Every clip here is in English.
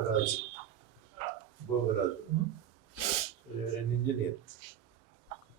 Raju. Goga Raju. You are an engineer.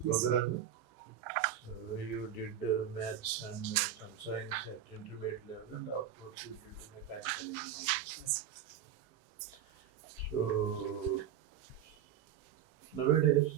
Goga Raju. So you did maths and some science at intermediate level, and afterwards you did mechanical engineering. So nowadays,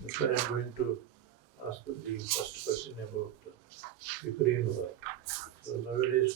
that's why I am going to ask the first question about Ukraine war. So nowadays,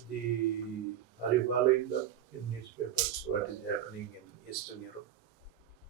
are you following in newspapers what is happening in Eastern Europe?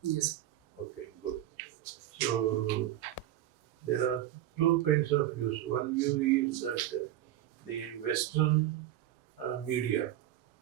Yes. Okay, good. So there are two kinds of views. One view is that the Western media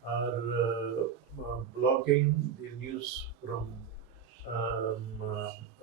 are blocking the news from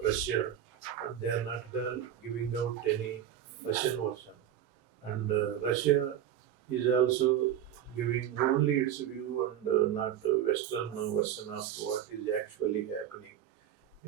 Russia, and they are not giving out any Russian version. And Russia is also giving only its view and not Western version of what is actually happening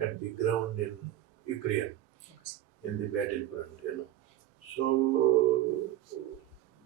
at the ground in Ukraine, in the battlefront, So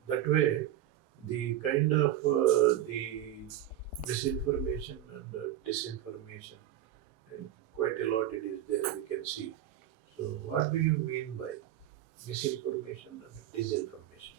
that way, the kind of the misinformation and disinformation, and quite a lot it is there, we can see. So what do you mean by misinformation and disinformation?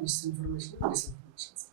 Misinformation and disinformation.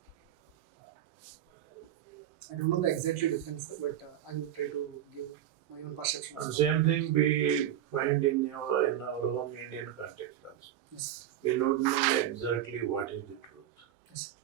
I don't know the exactly difference, but I will try to give my own perception. And same thing we find in our own Indian context also. Yes. We don't know exactly what is the truth. Yes.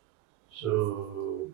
So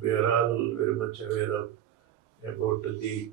we are all very much aware of about the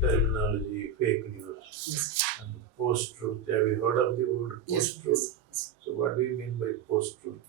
terminology fake news. Yes. And post-truth. Have you heard of the word post-truth? Yes. So what do you mean by post-truth?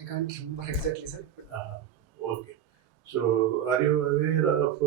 I can't remember exactly, sir. But Okay. So are you aware of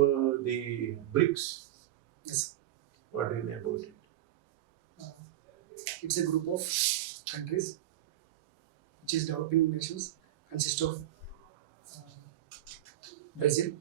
the BRICS? yes. What do you know about it? It's a group of countries which is developing nations, consist of Brazil,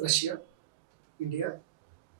Russia, India,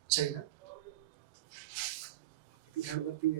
China. We have nothing.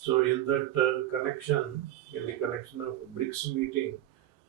So in that connection, in the connection of BRICS meeting,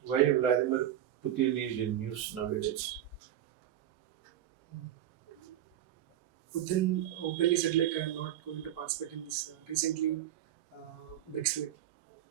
why Vladimir Putin is in news nowadays? Putin openly said like I am not going to participate in this recently BRICS meet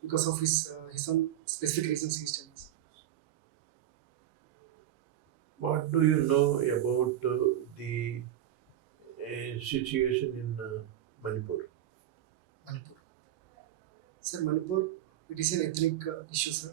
because of his own specific reasons he is telling us. What do you know about the situation in Manipur? Manipur. Sir, Manipur, it is an ethnic issue, sir.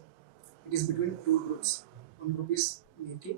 It is between two groups. One group is Meitei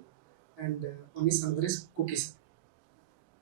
and another is Kukis.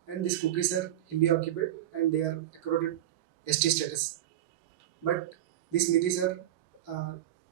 And these Kukis are Hindi occupied and they are accorded ST status. But these Meiteis are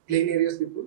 plain areas people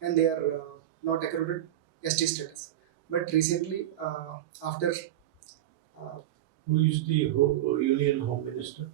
and they are not accorded ST status. But recently, after Who is the Union Home Minister?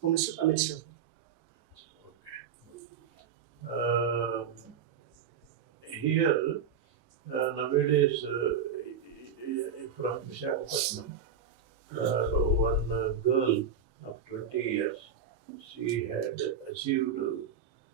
Home Minister Amit Shah. Here, nowadays, from Visakhapatnam, one girl of 20 years, she had achieved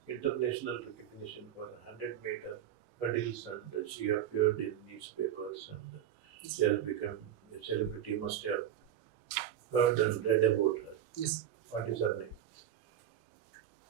international recognition for 100-meter hurdles, and she appeared in newspapers and she has become a celebrity. Must have heard and read about her. Yes. What is her name?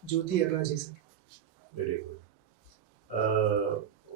Jyoti Erraji, sir. Very good.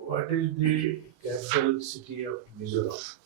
What is the capital city of Mizoram?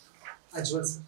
Ajwal, sir.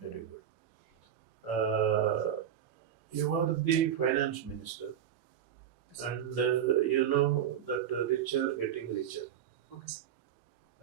Very good. You are the finance minister, and you know that rich are getting richer, Okay, sir.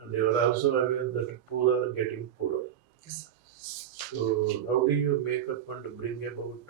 and you are also aware that poor are getting poorer. Yes, sir. So, how do you make up and bring about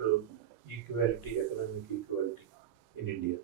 equality, economic equality in India?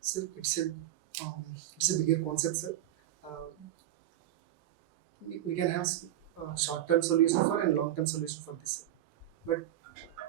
Sir, it's a bigger concept, sir. We can have short-term solution for and long-term solution for this, sir. But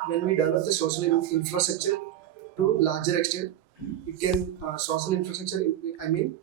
when we develop the social infrastructure to larger extent, it can social infrastructure. I mean,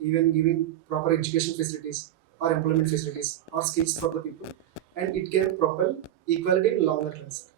even giving proper education facilities or employment facilities or skills for the people, and it can propel equality in longer run, sir.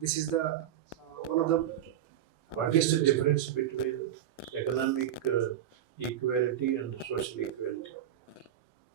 This is the one of the What is the difference between economic equality and social equality?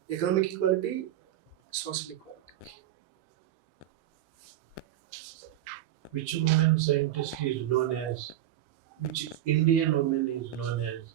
Economic equality, social equality. Which woman scientist is known as, which Indian woman is known as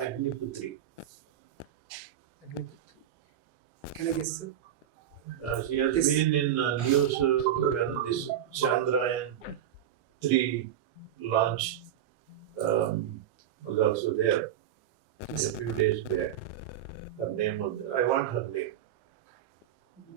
Agniputri? Can I guess, sir? She has Yes. been in news when this Chandrayaan-3 launch was also there a few days back. Her name was, I want her name.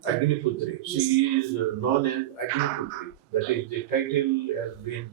Agniputri. She is known as Agniputri. That is, the title has been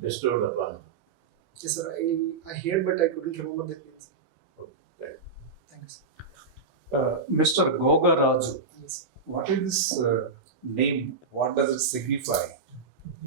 bestowed upon her. Yes, sir. I heard, but I couldn't remember the name, sir. Okay. Thanks. Mr. Goga Raju, Yes. what is this name? What does it signify?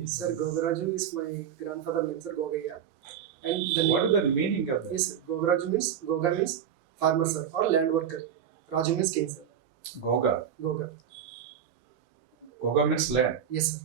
Sir, Gogaraju is my grandfather name, sir, Gogaya. And the What name, is the meaning of that? yes, sir. Gogaraju means, Goga means farmer, sir, or land worker. Raju means king, sir. Goga. Goga. Goga means land. Yes, sir.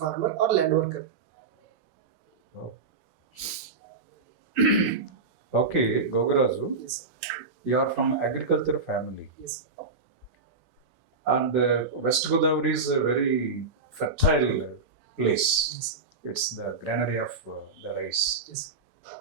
Farmer or land worker. Okay, Goga Raju, Yes, sir. you are from agriculture family. Yes, sir. And West Godavari is a very fertile place. Yes, sir. It's the granary of the rice. Yes, sir.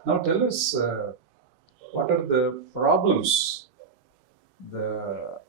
Now tell us, what are the problems the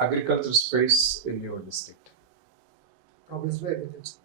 agriculture face in your district? Problems by agriculture.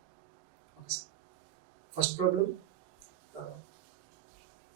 Okay, sir. First problem,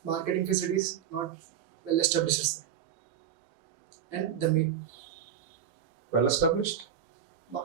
marketing facilities not well established, sir. And the Well established?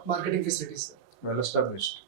marketing facilities, sir. Well established.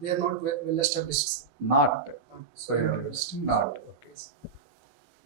They are not well established, sir. Not. So you are Not. not. Okay, sir.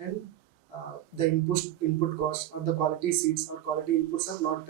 And the input cost or the quality seeds or quality inputs are not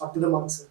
up to the mark, sir.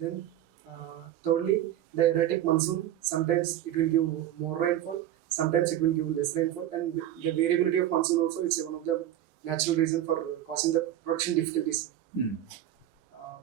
Then thirdly, the erratic monsoon, sometimes it will give more rainfall, sometimes it will give less rainfall, and the variability of monsoon also is one of the natural reason for causing the production difficulties. Hmm. Uh,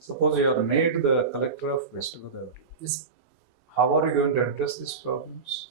Suppose you are made the collector of West Godavari. yes, How are you going to address these problems?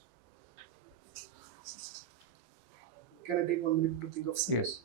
can I take 1 minute to think of, sir? Yes.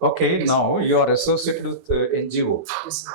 Okay, now you are associated with NGO. Yes, sir.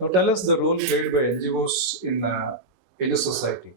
Now tell us the role played by NGOs in a society.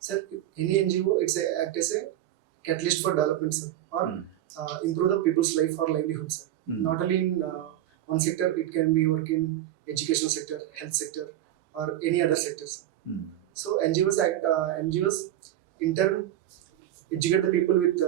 Sir, any NGO, it's act as a catalyst for development, sir, or improve the people's life or livelihood, sir. Not only in one sector, it can be work in education sector, health sector, or any other sectors. So NGOs in turn educate the people with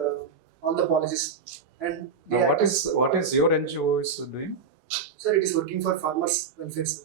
all the policies, and they Now, act what is your NGO is doing? sir, it is working for farmers' welfare, sir.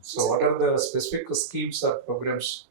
So what are the specific schemes or programs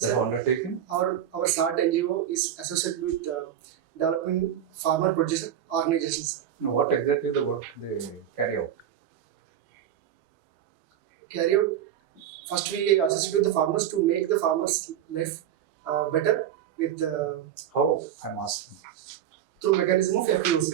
that Sir, are undertaken? Our SART NGO is associated with developing farmer producer organizations. Now, what exactly the work they carry out? Carry out. First, we associate with the farmers to make the farmers' life better with How? I'm asking. through mechanism of FPOs.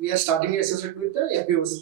We are starting to associate with the FPOs.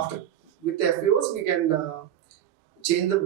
After with the FPOs, we can change the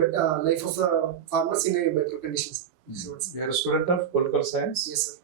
life of the farmers in a better conditions. You are a student of political science. Yes, sir.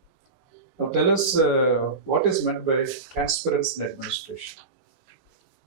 Now tell us what is meant by transparency in administration.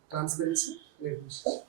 Transparency in administration.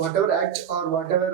Whatever act or whatever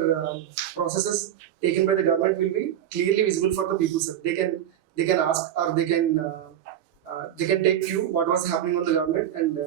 processes taken by the government will be clearly visible for the people, sir. They can ask or they can take cue what was happening on the government, and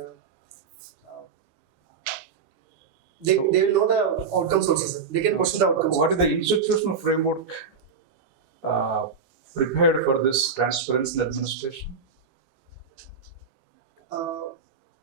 they will know the outcomes also, sir. They can question the outcomes. What is the institutional framework prepared for this transparency in administration?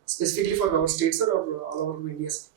Specifically for our states, sir, or all over India, sir?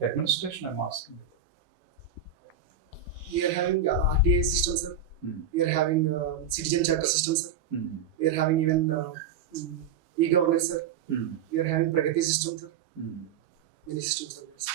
Administration, I'm asking. We are having RTA system, sir. We are having citizen charter system, sir. We are having even e-governance, sir. We are having Pragati system, sir. Many systems are there, sir.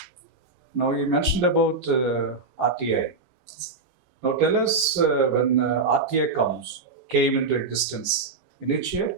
Now you mentioned about RTI. Now tell us when RTA came into existence. In which year?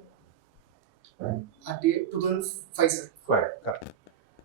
RTA 2005, sir. Correct.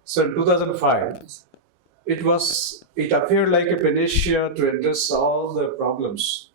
So in 2005, Yes. it appeared like a panacea to address all the problems.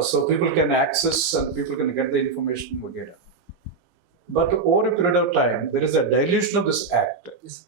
So people can access and people can get the information. Etc. But over a period of time, there is a dilution of this act. Yes.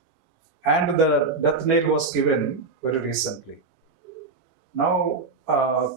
And the death nail was given very recently. Now,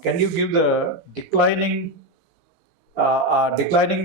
can you give the declining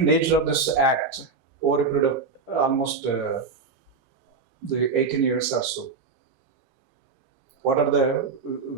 nature of this act over a period of almost the 18 years or so? What are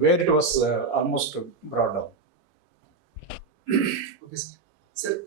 where it was almost brought down? Okay, sir. Sir,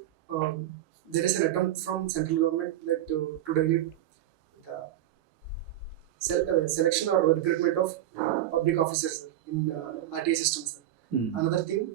there is an attempt from central government that to dilute the selection or recruitment of public officers, sir, in RTA system, sir. Another thing,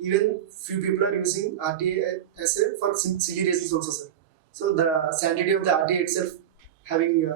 even few people are using RTA as a for silly reasons also, sir. So the sanctity of the RTA itself having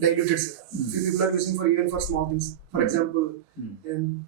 diluted, sir. Few people are using for even for small things. For example, in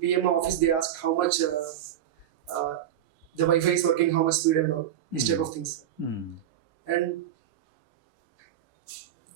PM office they asked how much the Wi-Fi is working, how much speed and all these type of things. And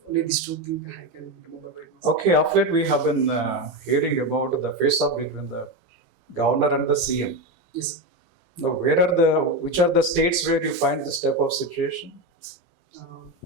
only these two things I can remember right now. Okay, of late we have been hearing about the face-off between the governor and the CM. Yes. Now, which are the states where you find this type of situation?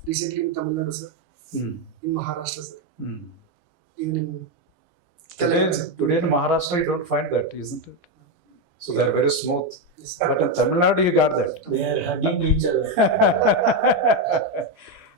Recently in Tamil Nadu, sir. In Maharashtra, sir. Even in Telangana, sir. Today in Maharashtra you don't find that, isn't it? So they are very smooth. Yes. But in Tamil Nadu you got that. They are hugging each other.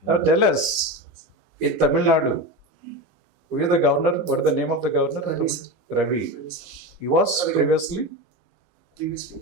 Now tell us, in Tamil Nadu, who is the governor? What is the name of the governor? Ravi, sir. Ravi. Ravi, sir. He was Ravi. previously? Previously,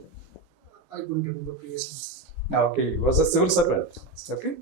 I couldn't remember previously. Okay, he was a civil servant. Okay.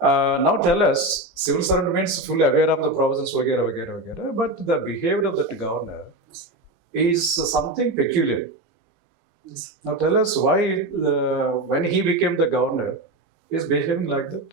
Now tell us, civil servant means fully aware of the provisions, vagera, but the behavior of that governor is something peculiar. Yes. Now tell us why, when he became the governor, he is behaving like that.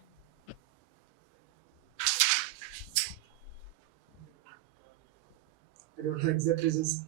I don't know exact reasons.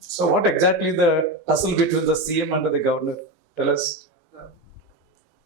So what exactly the tussle between the CM and the governor? Tell us.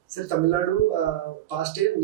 Sir, Tamil Nadu passed a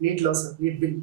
NEET law, sir, NEET bill.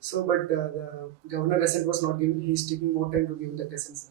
So, but the governor assent was not given. He is taking more time to give that assent, sir.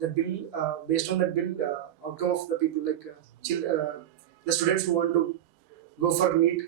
The bill, based on that bill, outcome of the people like the students who want to go for NEET,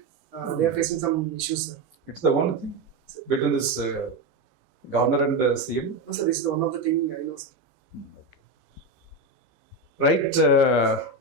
they are facing some issues, sir. It's the only thing between this governor and CM. No, sir, this is one of the things I know, sir. Right,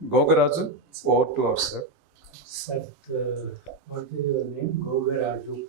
Goga Raju, over to us, sir. Sir, what is your name? Goga Raju.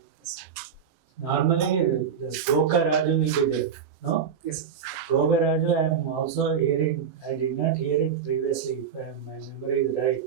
Normally, the Goga Raju will be there. No? Yes, sir. Goga Raju, I am also hearing. I did not hear it previously. If my memory is right.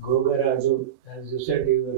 Goga Raju, as you said, your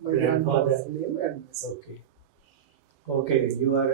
My grandfather. grandfather's name and Okay. Okay, you are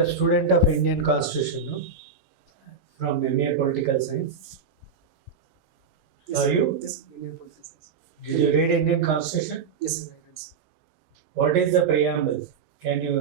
a student of Indian Constitution, no? From MA Political Science. yes, Are you? Yes, Indian political science. Did you read Indian Constitution? Yes, sir, I read, sir. What is the preamble? Can you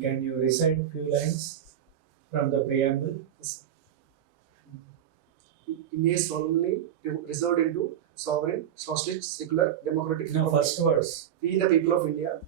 can you recite few lines from the preamble? Yes, sir. India is solemnly resolved into sovereign, socialist, secular, democratic. No, first words. We, the people of India,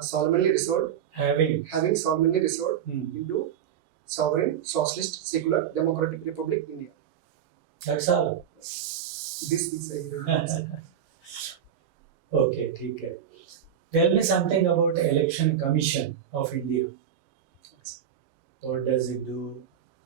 solemnly resolved, having solemnly resolved into sovereign, socialist, secular, democratic Republic India. That's all. This I read. Okay, okay. Tell me something about Election Commission of India. What does it do?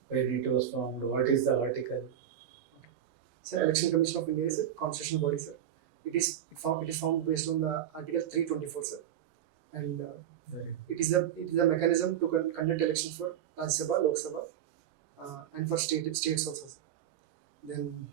When it was formed? What is the article? Sir, Election Commission of India is a constitutional body, sir. It is formed based on the Article 324, sir, and it is a mechanism to conduct elections for Rajya Sabha, Lok Sabha, and for states also, sir. Then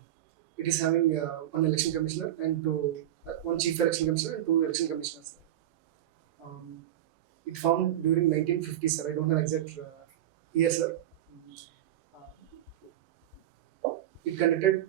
it is having one election commissioner and one chief election commissioner and 2 election commissioners, sir. It formed during 1950, sir. I don't know exact year, sir. It conducted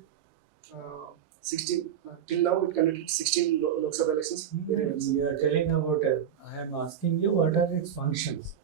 16 till now. It conducted 16 Lok Sabha elections. Very well, sir. You are telling about. I am asking you what are its functions.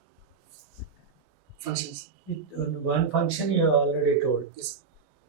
functions. One function you already told. Yes.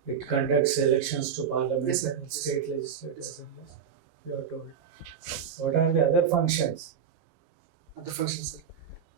It conducts elections to parliament Yes, sir. and Yes. state legislative assemblies. You are told. What are the other functions? Other functions, sir.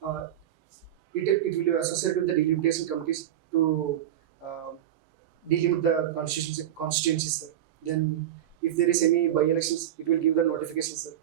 Uh, it will be associated with the delimitation committees to dealing with the constituencies, sir. Then, if there is any by-elections, it will give the notifications, sir.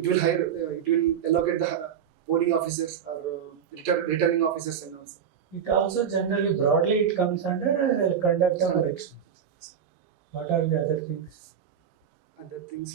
It will hire, it will allocate the polling officers or returning officers and also. It also generally broadly it comes under conduct of election. What are the other things? Other things,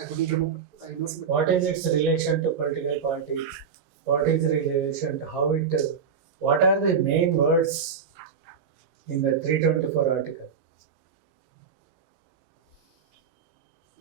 I couldn't remember. I know, sir. What is its relation to political party? What is the relation to how it? What are the main words in the 324 article?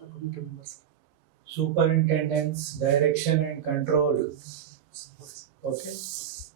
I couldn't remember, sir. Superintendence, direction and control. Okay.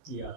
Yeah.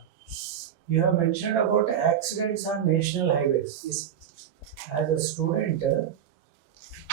You have mentioned about accidents on national highways. Yes. As a student,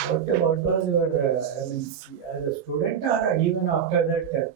what was your, as a student or even after that,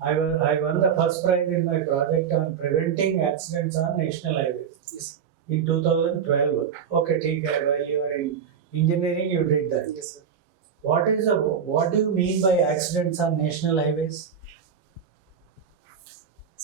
I won the first prize in my project on preventing accidents on national highways Yes. in 2012. Okay, ठीक है, while you are in engineering, you did that. Yes, sir. What do you mean by accidents on national highways?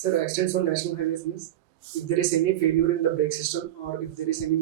Sir, accidents on national highways means if there is any failure in the brake system or if there is any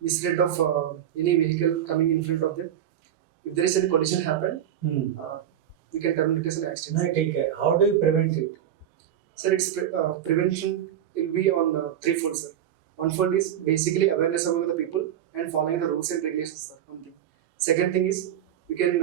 misread of any vehicle coming in front of them, if there is any collision happen, we can terminate it as an accident. No, take care. How do you prevent it? Sir, its prevention will be on threefold, sir. One fold is basically awareness among the people and following the rules and regulations, sir. One thing. Second thing is we can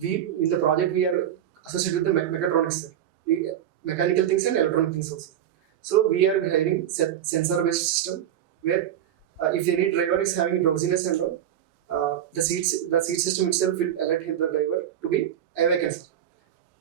we in the project we are associated with the mechatronics, sir. Mechanical things and electronic things also. So we are hiring sensor-based system where if any driver is having drowsiness and all, the seat system itself will alert the driver to be awakened.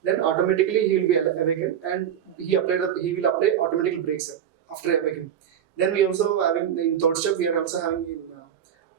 Then automatically he will be awakened and he will apply automatic brakes, sir, after awakening. Then we also having in third step we are also having in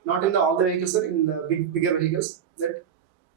not in all the vehicles, sir, in the bigger vehicles that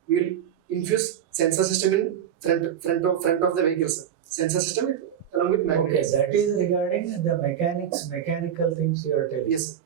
we will infuse sensor system in front of the vehicle, sir. Sensor system along with magnets. Okay, that is regarding the mechanical things you are telling. Yes, sir.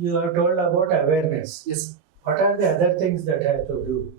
You are told about awareness. Yes, sir. What are the other things that have to do?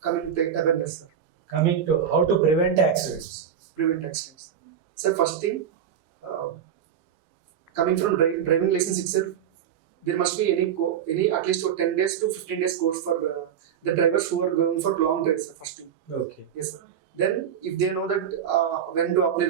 Coming to awareness, sir. Coming to how to prevent accidents. Prevent accidents. Sir, first thing, coming from driving license itself, there must be any at least 10 days to 15 days course for the drivers who are going for long drives. First thing. Okay. Yes, sir. Then, if they know that when to apply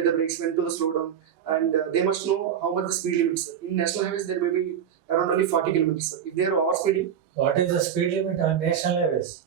the brakes, when to slow down, and they must know how much the speed limit, sir. In national highways, there may be around only 40 kilometers, sir. If they are over speeding, What is the speed limit on national highways?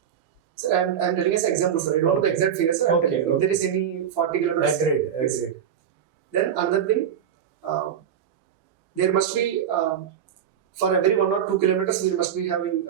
sir, I'm telling as example, sir. I don't know the exact figure, sir. Okay, If there is any 40 kilometers, Agreed. then another thing, there must be for every 1 or 2 kilometers, we must be having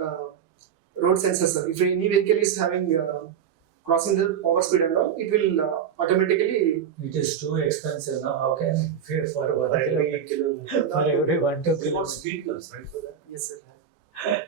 road sensors, sir. If any vehicle is having crossing the overspeed and all, it will automatically. It is too expensive now. How can you pay for 1 kilometer? For every 1 to 2 kilometers. Speed comes, right, for that? Yes, sir.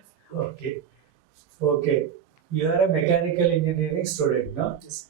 Okay. You are a mechanical engineering student, no? Yes.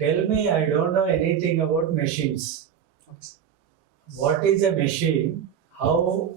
Tell me, I don't know anything about machines. Okay, sir. What is a machine? How,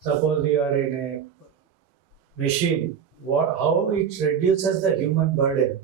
suppose you are in a machine, how it reduces the human burden?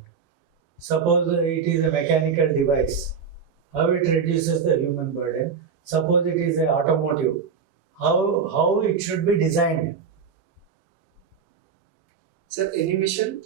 Suppose it is a mechanical device, how it reduces the human burden? Suppose it is an automotive, how it should be designed? Sir, any machine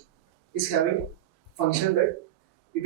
is having function that it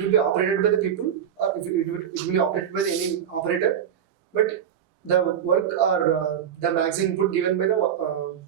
will be operated by the people or it will be operated by any operator, but the work or the maximum input given by the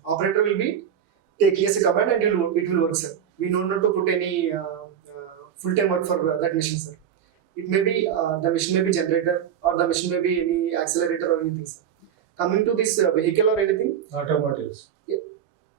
operator will be taking as a command and it will work, sir. We don't need to put any full-time work for that machine, sir. It may be the machine may be generator or the machine may be any accelerator or anything, sir. Coming to this vehicle or anything. Automotives. Yeah,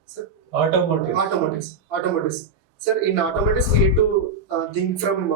sir. Automotives. Sir, in automotives we need to think from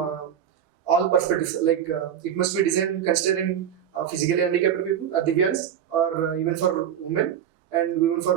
all perspectives. Like it must be designed considering physically handicapped people, Divyangs, or even for women, and even for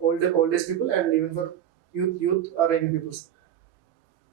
old age people, and even for youth or young people.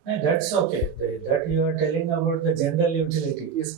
That's okay. That you are telling about the general utility. Yes.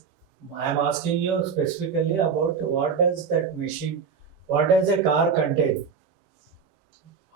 I am asking you specifically about what does that machine, what does a car contain?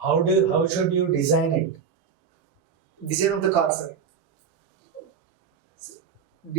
How should you design it? Design of the car, sir.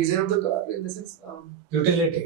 Design of the car in the sense, Utility.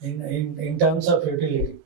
In terms of utility.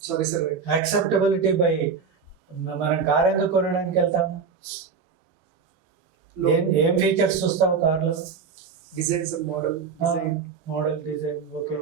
sorry, sir. Acceptability by మనం car ఎందుకు కొనడానికి వెళ్తాము? ఏం features చూస్తావు కార్లో? Design, sir. Model design. Model design, okay.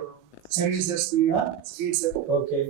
Speed, sir. Speed. Huh? Speed, sir. Okay.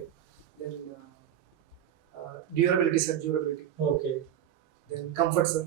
Then durability, sir. Durability. Okay. Then comfort, sir.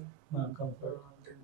Comfort. Then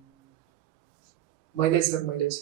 mileage, sir. Mileage.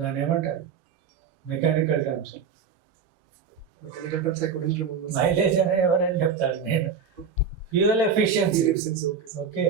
దాన్ని ఏమంటారు? Mechanical terms. Mechanical terms I couldn't remember. Sir. Mileage అనేది ఎవరైనా చెప్తారు, నేను fuel efficiency. Fuel efficiency, okay, sir. Okay.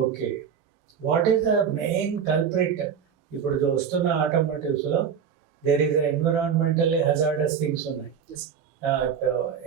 Okay. What is the main culprit? ఇప్పుడు వస్తున్న ఆటోమోటివ్స్లో there is environmentally hazardous things ఉన్నాయి. Yes.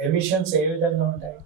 ఎమిషన్స్ ఏ విధంగా ఉంటాయి?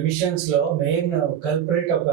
ఎమిషన్స్లో మెయిన్ కల్ప్రిట్ ఒక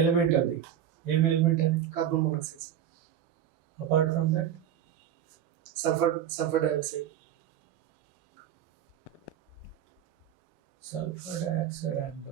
ఎలిమెంట్ ఉంది. ఏం ఎలిమెంట్ అది? Carbon monoxide, sir. Apart from that Sulfur dioxide. Sulphur dioxide and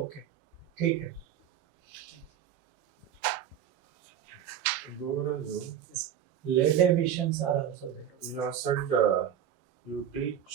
okay, ठीक है. Goga, Yes. Lead emissions are also there. you have said you teach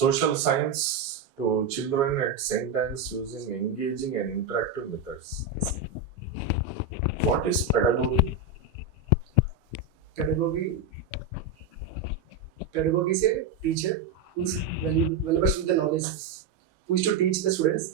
social science to children at sentence using engaging and interactive methods. What is pedagogy? Pedagogy is a teacher who's well versed with the knowledge, who is to teach the students,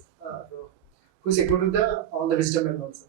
who is equipped with the all the wisdom and also,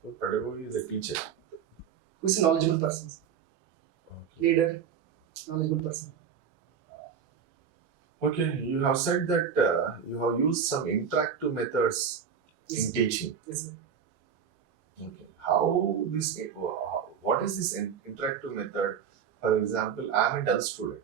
So pedagogy is a teacher. who is a knowledgeable person, Okay. leader, knowledgeable person. Okay, you have said that you have used some interactive methods Yes. in teaching. Yes, sir. Okay. How this? What is this interactive method? For example, I am a dull student.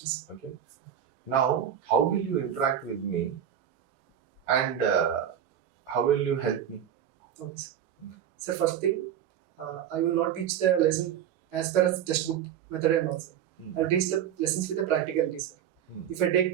Yes. Okay. Now, how will you interact with me, and how will you help me? Okay, sir. So first thing, I will not teach the lesson as per as textbook method and also. Hmm. I will teach the lessons with the practicality, sir. Hmm. If I take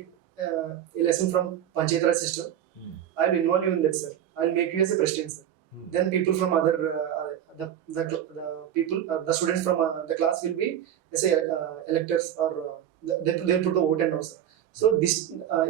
a lesson from Panchayat Raj system, Hmm. I will involve you in that, sir. I will make you as a president, sir. Hmm. Then people from other the people the students from the class will be, let's say, electors or they put the vote and also. So this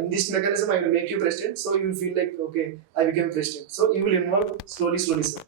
in this mechanism I will make you president. So you will feel like, okay, I became president. So you will involve slowly, sir.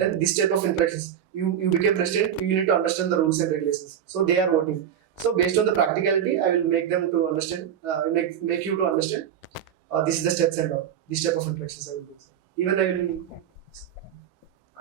Then this type of interactions, you became president. You need to understand the rules and regulations. So they are voting. So based on the practicality, I will make them to understand. Make you to understand. This is the steps and all. This type of interactions I will do, sir. Even I will.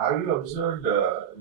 Have you observed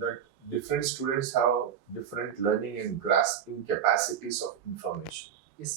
that different students have different learning and grasping capacities of information? Yes.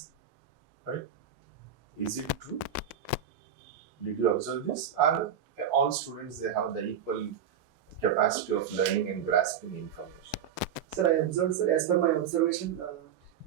Is it true? Did you observe this? Are all students they have the equal capacity of learning and grasping information? Sir, I observed, sir, as per my observation,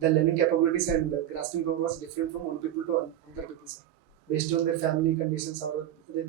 the learning capabilities and grasping power was different from one people to another people, sir. Based on their family conditions or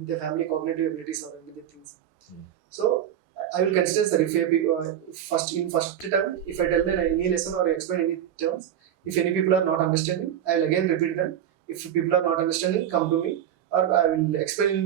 their family cognitive abilities or other things. Hmm. So, I will consider, sir, if first term, if I tell them any lesson or explain any terms, if any people are not understanding, I will again repeat them. If people are not understanding, come to me, or I will explain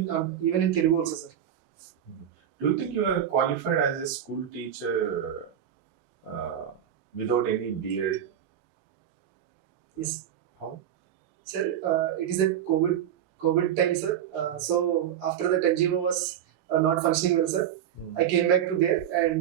even in Telugu also, sir. Do you think you are qualified as a school teacher without any beard? Yes. How? Sir, it is a COVID time, sir. So after the NGO was not functioning well, sir, I came back to there and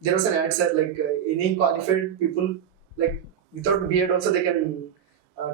there was an ad, sir, like any qualified people, like without beard also they can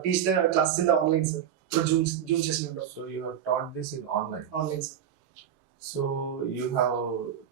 teach the classes in the online, sir, through Zoom session and all. So you have taught this in online. Online, sir. So you have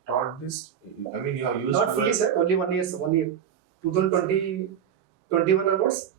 taught this. I mean, you have used. Not fully, sir. Only 1 year, sir. 1 year. 2021 onwards.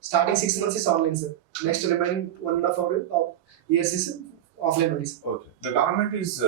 Starting 6 months is online, sir. Next remaining 1.5 years is offline only, sir. Okay. The government is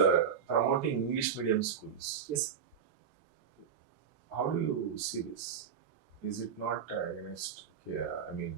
promoting English medium schools. Yes. How do you see this? Is it not against? I mean,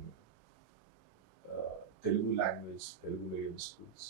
Telugu language, Telugu medium schools?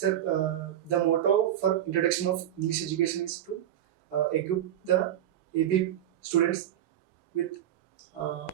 Sir, the motto for introduction of English education is to equip the AP students with uh,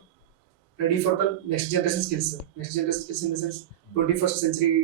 ready for the next generation skills, sir. Next generation skills in the sense 21st century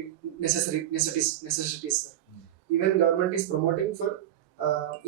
necessities, sir. Even government is promoting for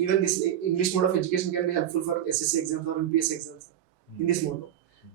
even this English mode of education can be helpful for SSC exams or UPSC exams, sir, in this motto.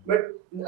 But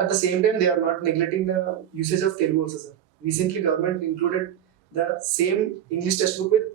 at the same time, they are not neglecting the usage of Telugu also, sir. Recently, government included the same English textbook with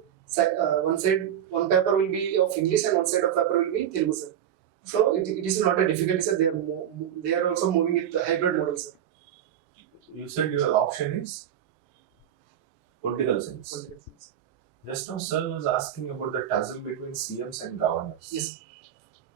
one paper will be of English and one side of paper will be Telugu, sir. So it is not a difficulty, sir. They are also moving with the hybrid model, sir. You said your option is political science. Political science. Just now, sir was asking about the tussle between CMs and governors. Yes.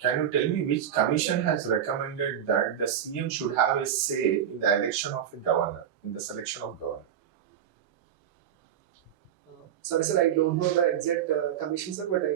Can you tell me which commission has recommended that the CM should have a say in the election of a governor, in the selection of governor? Sorry, sir. I don't know the exact commission, sir, but I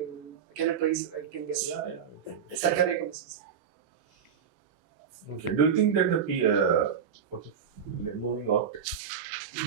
cannot trace. I can guess. Okay. Sarkari commission, sir. Okay. Do you think that okay, moving on,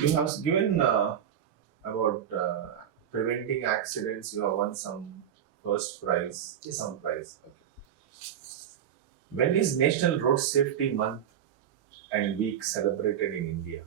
you have given about preventing accidents, you have won some first prize, Yes. some prize. Okay. When is National Road Safety Month and Week celebrated in India?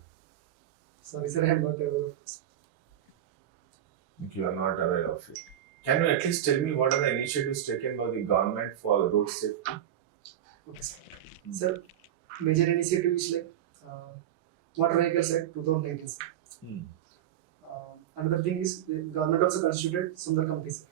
Sorry, sir. I am not aware of this. You are not aware of it. Can you at least tell me what are the initiatives taken by the government for road safety? Okay, sir. Sir, major initiative is like Motor Vehicles Act 2019, sir. Another thing is the government also constituted Sundar Committee, sir.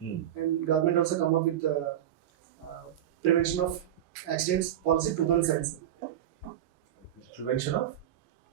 And government also come up with the prevention of accidents policy 2007, sir. Prevention of?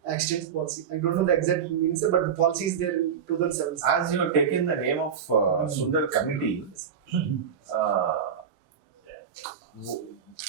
Accidents policy. I don't know the exact meaning, sir, but the policy is there in 2007, sir. As you have taken the name of Sundar Committee,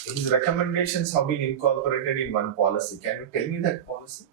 his recommendations have been incorporated in one policy. Can you tell me that policy?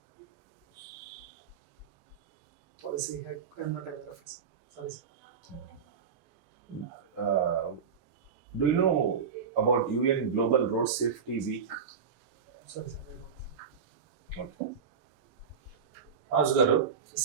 Policy, I am not aware of it, sir. Sorry, sir. Do you know about UN Global Road Safety Week? Sorry, sir. Okay. రాజు గారు Yes.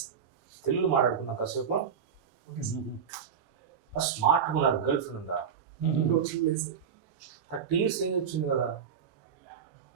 Telugu మాట్లాడుకున్నా కాసేపు Okay, sir. స్మార్ట్గా ఉన్నారు girl friend ఉందా Go through this, sir. 30 years age వచ్చింది కదా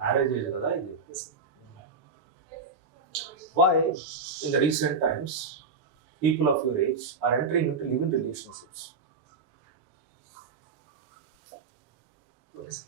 marriage age కదా ఇది Yes, sir. Why in the recent times people of your age are entering into live in relationships Okay, sir.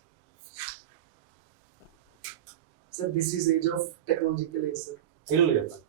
Sir, this is age of technological age, sir. తెలుగులో చెప్పండి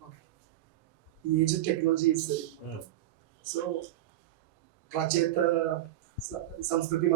The age of technology is, sir. So ప్రాచేత సంస్కృతి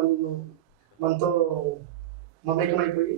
మనతో మమేకమైపోయి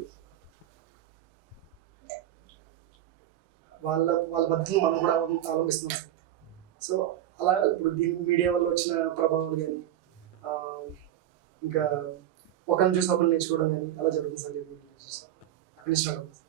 వాళ్ళ బతుకులు మనం కూడా అవలంబిస్తున్నాం, sir. So అలా ఇప్పుడు దీని మీడియా వల్ల వచ్చిన ప్రభావాలు కానీ ఇంకా ఒకరిని చూసి ఒకరిని నేర్చుకోవడం కానీ అలా జరుగుతుంది, సార్. అక్కడి నుంచి స్టార్ట్ అవుతుంది,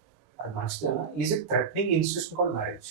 అది మంచిదేనా ఈజ్ ఇట్ థ్రెటనింగ్ ఇన్స్టిట్యూషన్ కూడా మ్యారేజ్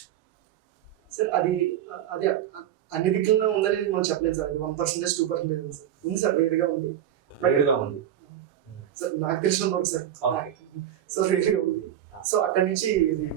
సార్. అది అన్ని దిక్కుల్లో ఉందని మనం చెప్పలేదు, సార్. అది 1%, 2% ఉంది, సార్. ఉంది, సార్. రేరుగా ఉంది, రేరుగా ఉంది సార్. నాకు తెలిసినంత వరకు, సార్. Okay. సో రేరుగా ఉంది. సో అక్కడి నుంచి ఇది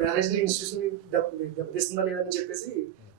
మ్యారేజ్ ఇన్స్టిట్యూషన్ దెబ్బతీస్తుందా లేదని చెప్పేసి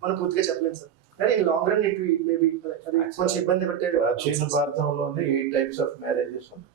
మనం పూర్తిగా చెప్పలేము, సార్. కానీ లాంగ్ రన్ ఇట్ మేబీ అది కొంచెం ఇబ్బంది పెట్టే ప్రాచీన భారతంలోనే 8 types of marriages ఉన్నాయి.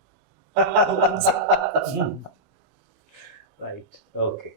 Right okay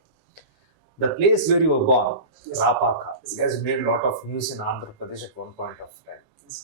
the place where you were born Yes. Rapaka it has made a lot of news in Andhra Pradesh at one point of time. Yes.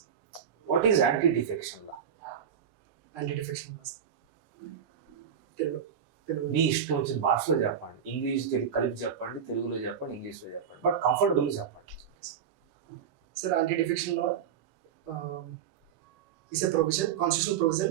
What is anti-defection law? Anti defection Telugu మీ ఇష్టం వచ్చిన భాషలో చెప్పండి, English Telugu కలిపి చెప్పండి, తెలుగులో చెప్పండి, ఇంగ్లీష్లో చెప్పండి, బట్ కంఫర్టబుల్ చెప్పండి. Sir, anti defection law is a provision, constitutional provision,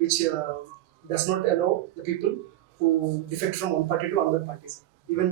which does not allow the people who defect from one party to another party, sir. Even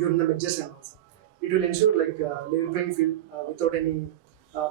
during the mergers and all, sir. It will ensure like level playing field without any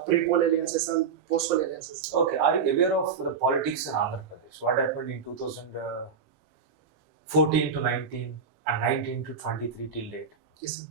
pre-poll alliances and post-poll alliances. Okay, are you aware of the politics in Andhra Pradesh? What happened in 2014 to 19 and 19 to 23 till date? Yes, sir.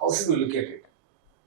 How should we look at it?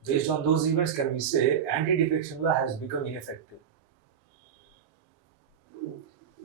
Based on those events, can we say anti-defection law has become ineffective?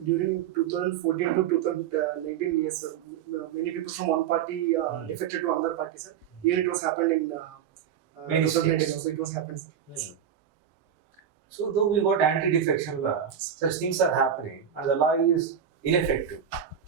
during 2014 to 2019 years, sir, many people from one party defected to another party, sir. Even it was happened in Many 2019 states. also, it was happened, sir. So though we got anti-defection law, such things are happening and the law is ineffective.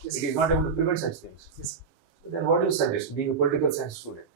Yes, It is not able to prevent such things. Yes. So then what do you suggest, being a political science student?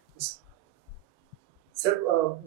Sir,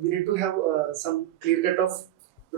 we need to have some clear cut of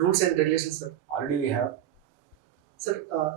rules and regulations, sir. Already we have. Sir,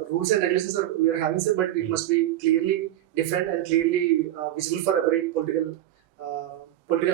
rules and regulations are we are having, sir, but it must be clearly defined and clearly visible for every political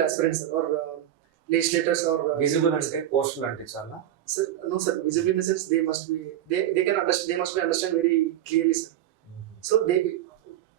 aspirants, sir, or legislators or Visible and postal and it's all. Sir, no, sir. Visible in the sense they must be they can understand. They must be understand very clearly, sir. So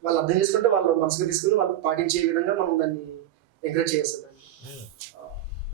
వాళ్ళు అర్థం చేసుకుంటే వాళ్ళు మనసుకు తీసుకుని వాళ్ళు పాటించే విధంగా మనం దాన్ని ఎంకరేజ్ చేయాలి, సార్.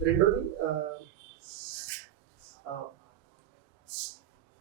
రెండోది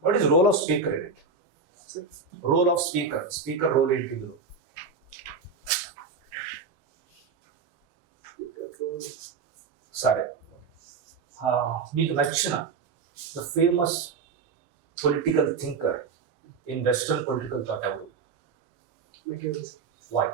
What is the role of speaker in it? Sir? Role of speaker. Speaker role in it. Sorry. మీకు నచ్చిన the famous political thinker in Western political thought ఎవరు? Machiavelli, sir. Why?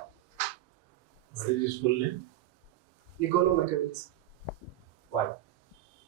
What is his full name? Niccolo Machiavelli, sir. Why?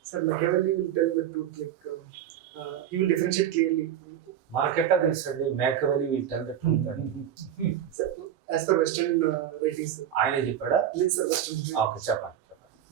Sir, Machiavelli will tell the truth, like he will differentiate clearly. మనకెట్టా తెలుసండి Machiavelli will tell the truth అని. Sir, as per Western writings, sir. ఆయనే చెప్పాడా? Means, sir, Western. Okay చెప్పండి.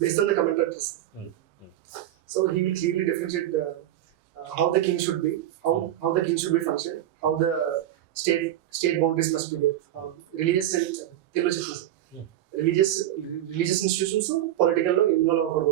Based on the commentators. So he will clearly differentiate how the king should be, how the king should be functioned, how the state boundaries must be there. Religious and theological. Religious institutions political లో involve అవ్వకూడదు,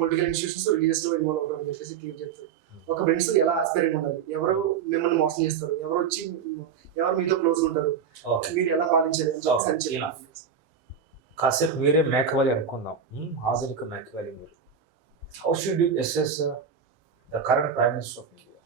political institutions religious లో involve అవ్వకూడదు అని చెప్పేసి clear చెప్తారు. ఒక friends ఎలా aspiring ఉండాలి, ఎవరు మిమ్మల్ని మోసం చేస్తారు, ఎవరు మీతో క్లోజ్ ఉంటారు, మీరు ఎలా పాలించాలి అని చెప్పేసి కాసేపు వేరే Machiavelli అనుకుందాం. ఆధునిక Machiavelli మీరు. How should you assess the current Prime Minister of India?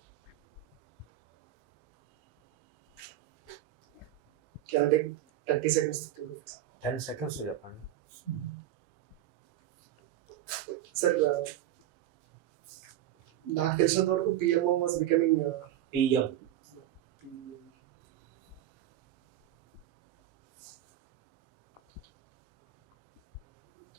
Can I take 30 seconds to think of it? 10 seconds లో చెప్పండి. Sir, నాకు తెలిసినంత వరకు PMO was becoming PM.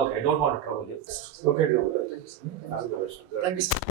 Okay, I don't want to trouble you. Okay, All the best. Thank you, sir.